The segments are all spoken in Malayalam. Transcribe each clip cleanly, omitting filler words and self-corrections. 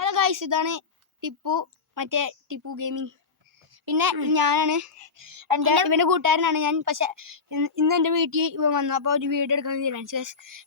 ഹലോ ഗൈസ്, ഇതാണ് ടിപ്പു, മറ്റേ ടിപ്പു ഗെയിമിംഗ്. പിന്നെ ഞാനാണ്, ഇവൻ്റെ കൂട്ടുകാരനാണ് ഞാൻ. പക്ഷെ ഇന്ന് എൻ്റെ വീട്ടിൽ വന്നു, അപ്പോൾ ഒരു വീഡിയോ എടുക്കാൻ തീരുമാനിച്ചു.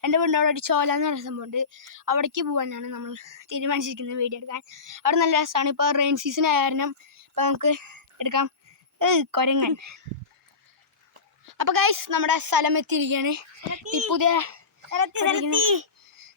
എൻ്റെ വീടിൻ്റെ അവിടെ ഒരു ചോല എന്ന് പറയുന്ന സംഭവമുണ്ട്, അവിടേക്ക് പോകാനാണ് നമ്മൾ തീരുമാനിച്ചിരിക്കുന്നത് വീഡിയോ എടുക്കാൻ. അവിടെ നല്ല രസമാണ്. ഇപ്പോൾ റെയിൻ സീസൺ ആയ കാരണം ഇപ്പോൾ നമുക്ക് എടുക്കാം. കുരങ്ങൻ. അപ്പോൾ ഗൈസ്, നമ്മുടെ സ്ഥലം എത്തിയിരിക്കുകയാണ്. ടിപ്പുദേ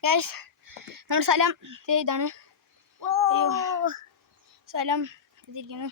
ഗൈസ്, നമ്മുടെ സ്ഥലം ഇതാണ്. സ്ഥലം എത്തിയിരിക്കുന്നു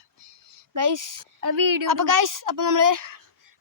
ഗൈസ്. അപ്പോൾ ഗൈസ്, അപ്പോൾ നമ്മൾ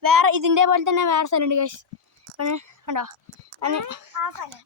വേറെ ഇതിൻ്റെ പോലെ തന്നെ വേറെ സ്ഥലമുണ്ട് ഗൈസ്. കണ്ടോ, അങ്ങനെ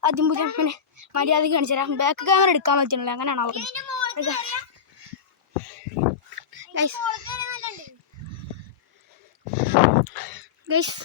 അതിമ്പുജം അങ്ങനെ മര്യാദയ്ക്ക് കാണിച്ചു തരാം. ബാക്ക് ക്യാമറ എടുക്കാൻ പറ്റണില്ല, അങ്ങനെയാണോ ഗൈസ്? ഗൈസ്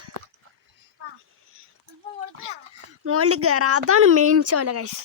മുകളിൽ കയറാം, അതാണ് മെയിൻ ചോല ഗൈസ്.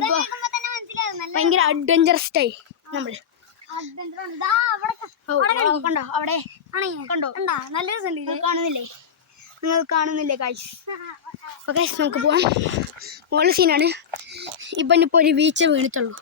ഇപ്പോൾ ഭയങ്കര അഡ്വഞ്ചറസ് ആയി നമ്മൾ. കണ്ടോ അവിടെ, കണ്ടോ നല്ല കാണുന്നില്ലേ, നിങ്ങൾ കാണുന്നില്ലേ ഗൈസ്? അപ്പോൾ ഗൈസ് നമുക്ക് പോവാം. മുകളിൽ സീനാണ്. ഇപ്പം ഇപ്പോൾ ഒരു വീഴ്ച വീണിട്ടുള്ളൂ.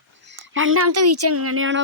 രണ്ടാമത്തെ വീഴ്ച എങ്ങനെയാണോ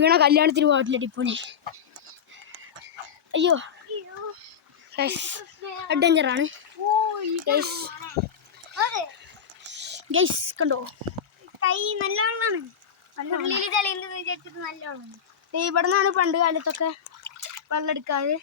വീണ കല്യാണത്തിന് പോകത്തില്ല ടിപ്പുനെ. അയ്യോ ഗൈസ്, അഡ്വഞ്ചറാണ് ഗൈസ്. ഗൈസ് കണ്ടോ, കൈ നല്ലോണമാണ്. ഇവിടെ നിന്നാണ് പണ്ട് കാലത്തൊക്കെ വെള്ളം എടുക്കാറ്.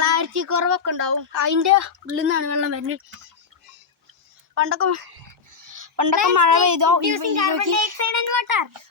ക്ലാരിറ്റി കുറവൊക്കെ ഉണ്ടാവും, അതിൻ്റെ ഉള്ളിൽ നിന്നാണ് വെള്ളം വരുന്നത്. പണ്ടൊക്കെ മഴ പെയ്തോ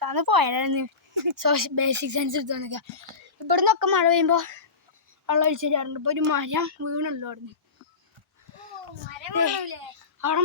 അത് പോയായിരുന്നു ബേസിക് സയൻസ് എടുത്തു വന്നിക്ക. ഇവിടെ നിന്നൊക്കെ മഴ പെയ്യുമ്പോൾ വെള്ളം ഒഴിച്ചു തരാറുണ്ട്. ഇപ്പോൾ ഒരു മരം വീണല്ലോ അവിടുന്ന്. അവിടെ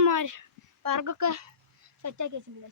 പാർക്കൊക്കെ സെറ്റാക്കി വെച്ചിട്ടുണ്ട്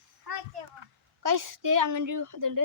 ഗൈസ്. അങ്ങനൊരു ഇതുണ്ട്.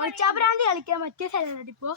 ഒളിച്ചാപ്രാന്തി കളിക്കാൻ പറ്റിയ സ്ഥലമാണ് ടിപ്പു.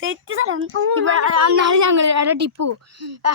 സെറ്റ് സ്ഥലം. അന്നാണ് ഞങ്ങൾ അവിടെ ടിപ്പു.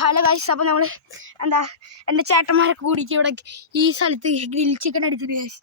ഹലോ ഗൈസ്, അപ്പോൾ നമ്മൾ എൻ്റെ ചേട്ടന്മാരൊക്കെ കൂടിയിട്ട് ഇവിടെ ഈ സ്ഥലത്ത് ഗ്രിൽ ചിക്കൻ അടിച്ചിട്ട് ഗൈസ്.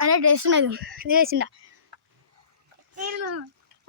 നല്ല ടേസ്റ്റ് ഉണ്ടായിരുന്നു. ഇത് കഴിച്ചിട്ടുണ്ടോ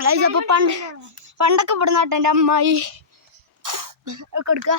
ഗൈസ്? അപ്പോൾ പണ്ടൊക്കെ ഇവിടെ നിന്നാട്ടെ എൻ്റെ അമ്മായി ഒക്കെ എടുക്കുക,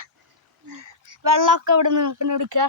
വെള്ളമൊക്കെ ഇവിടെ നിന്ന് എടുക്കുക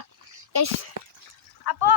ഗൈസ്. അപ്പോൾ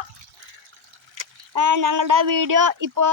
ഞങ്ങളുടെ വീഡിയോ ഇപ്പോൾ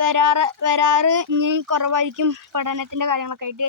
വരാറ് ഇനി കുറവായിരിക്കും, പഠനത്തിൻ്റെ കാര്യങ്ങളൊക്കെ ആയിട്ട്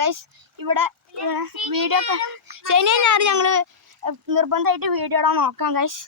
ഗൈസ്. ഇവിടെ വീഡിയോ ഒക്കെ ശനി ഞാറ് ഞങ്ങൾ നിർബന്ധമായിട്ട് വീഡിയോ ഇടാൻ നോക്കാം ഗൈസ്.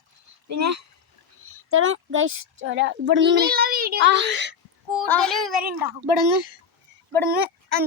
പിന്നെ ഇതാണ് ഗൈസ് ഇവിടുന്ന്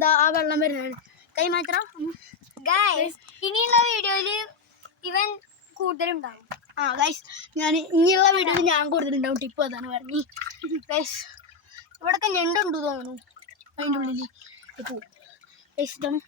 ആ വെള്ളം വരുന്നതാണ്. കൈ മാത്രം ഗൈസ്, ഇനിയുള്ള വീഡിയോയിൽ ഇവൻ കൂടുതലുണ്ടാവും. ഗൈസ്, ഇനിയുള്ള വീഡിയോയിൽ ഞാൻ കൂടുതലുണ്ടാവും. ടിപ്പ് അതാണ് പറഞ്ഞു ഗൈസ്. ഇവിടെയൊക്കെ ഞണ്ടുണ്ട് തോന്നുന്നു അതിൻ്റെ ഉള്ളിൽ. ഗൈസ് ഇതാണ്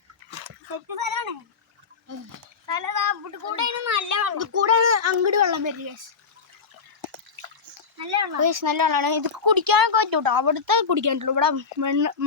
കൂടെ അങ്ങോട്ട് വെള്ളം വരും ഗൈസ്. ഗൈസ് നല്ല വെള്ളമാണ്. ഇത് കുടിക്കാനൊക്കെ പറ്റും കേട്ടോ. അവിടുത്തെ കുടിക്കാൻ പറ്റുള്ളൂ. ഇവിടെ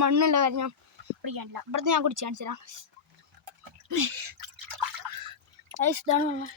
മണ്ണുള്ള കാര്യം കുടിക്കാനില്ല. ഇവിടുത്തെ ഞാൻ കുടിച്ച് കാണിച്ചു തരാം ഗൈസ്. ഇതാണ് വെള്ളം.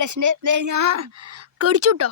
ടേസ്റ്റിൻ്റെ ഞാൻ കടിച്ചു കേട്ടോ.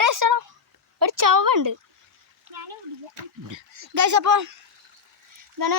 ടേസ്റ്റാണോ? ഒരു ചവുണ്ട് ഗൈസ്. അപ്പോൾ ഇതാണ്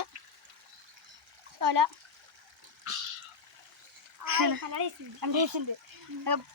ചോല.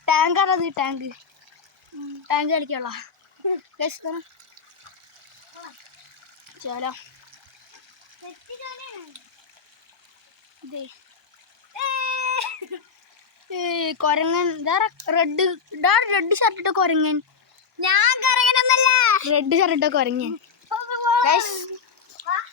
ടാങ്കാണത്, ടാങ്ക് കളിക്കാനുള്ള ഗൈസ്. ഇതാണ് ചോല. കൊരങ്ങൻ റെഡ് ഷർട്ടിട്ട കൊരങ്ങൻ. ഞാൻ കറങ്ങണമെന്നല്ല, റെഡ് ഷർട്ടിട്ട കൊരങ്ങൻ ഗൈസ്.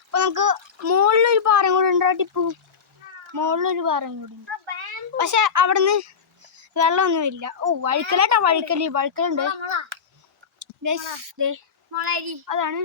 അപ്പൊ നമുക്ക് മുകളിലൊരു പാറയും കൂടെ ഉണ്ടോ ടിപ്പു? മുകളിലൊരു പാറയും കൂടി ഉണ്ട്, പക്ഷെ അവിടുന്ന് വെള്ളമൊന്നുമില്ല. വഴുക്കലുണ്ട് ഗൈസ്. അതാണ്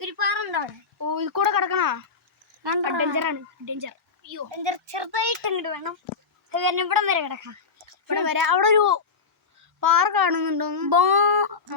ഒരു പാറ ഉണ്ടോ അവിടെ? ഇത് കൂടെ കിടക്കണ അഡ്വഞ്ചറാണ്. അയ്യോ, ചെറുതായിട്ട് അങ്ങോട്ട് വേണം. ഇവിടം വരെ കിടക്കാം. ഇവിടെ വരെ അവിടെ ഒരു പാറ കാണുന്നുണ്ടോ?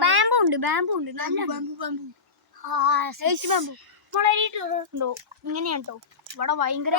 ബാമ്പു ഉണ്ട്. ബാമ്പു ഉണ്ടോ? ഇങ്ങനെയാണ് കേട്ടോ. ഇവിടെ ഭയങ്കര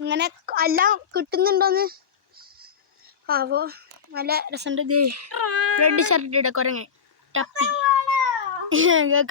ഇങ്ങനെ എല്ലാം കിട്ടുന്നുണ്ടോന്ന്. അപ്പോൾ നല്ല രസമുണ്ട്. റെഡ് ഷർട്ട് ഇട കുരങ്ങൻ ടപ്പി.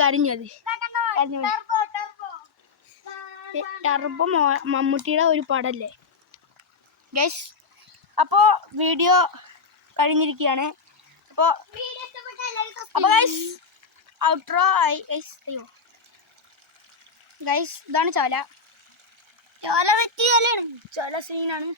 കരഞ്ഞത് ടർബോ മമ്മൂട്ടിയുടെ ഒരു പടല്ലേ ഗൈസ്. അപ്പോൾ വീഡിയോ കഴിഞ്ഞിരിക്കുകയാണ്. അപ്പോൾ ഗൈസ് ഔട്ട്രോ ആയി ഗൈസ്. അയ്യോ ഗൈസ് ഇതാണ് ചോല ചോല സീനാണ്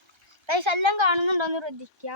ഗൈസ്. എല്ലാം കാണുന്നുണ്ടോയെന്ന് ശ്രദ്ധിക്കുക.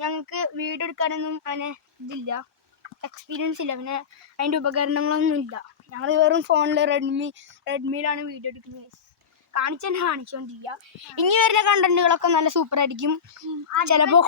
ഞങ്ങൾക്ക് വീഡിയോ എടുക്കാനൊന്നും അങ്ങനെ ഇതില്ല, എക്സ്പീരിയൻസ് ഇല്ല, പിന്നെ അതിൻ്റെ ഉപകരണങ്ങളൊന്നും ഇല്ല. ഞങ്ങൾ വെറും ഫോണിൽ റെഡ്മിയിലാണ് വീഡിയോ എടുക്കുന്നത്. കാണിച്ചുകൊണ്ടിരിക്കുക. ഇനി വരുന്ന കണ്ടന്റുകളൊക്കെ നല്ല സൂപ്പർ ആയിരിക്കും. ചിലപ്പോൾ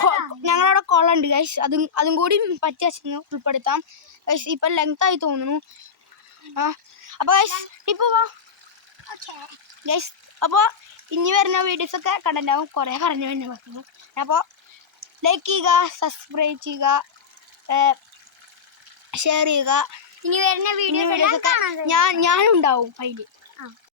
ഞങ്ങളവിടെ കോളുണ്ട് ഗൈസ്, അതും കൂടി പറ്റിയ ഉൾപ്പെടുത്താം ഗൈസ്. ഇപ്പം ലെങ്ത് ആയി തോന്നുന്നു. അപ്പോൾ ഗൈസ് ഇപ്പോൾ വാ ഗൈസ്. അപ്പോൾ ഇനി വരുന്ന വീഡിയോസൊക്കെ കണ്ടന്റാവും. കുറേ പറഞ്ഞു തന്നെ പറഞ്ഞു. അപ്പോൾ ലൈക്ക് ചെയ്യുക, സബ്സ്ക്രൈബ് ചെയ്യുക, ഷെയർ ചെയ്യുക. ഇനി വരുന്ന വീഡിയോസൊക്കെ ഞാനുണ്ടാവും അതിൽ.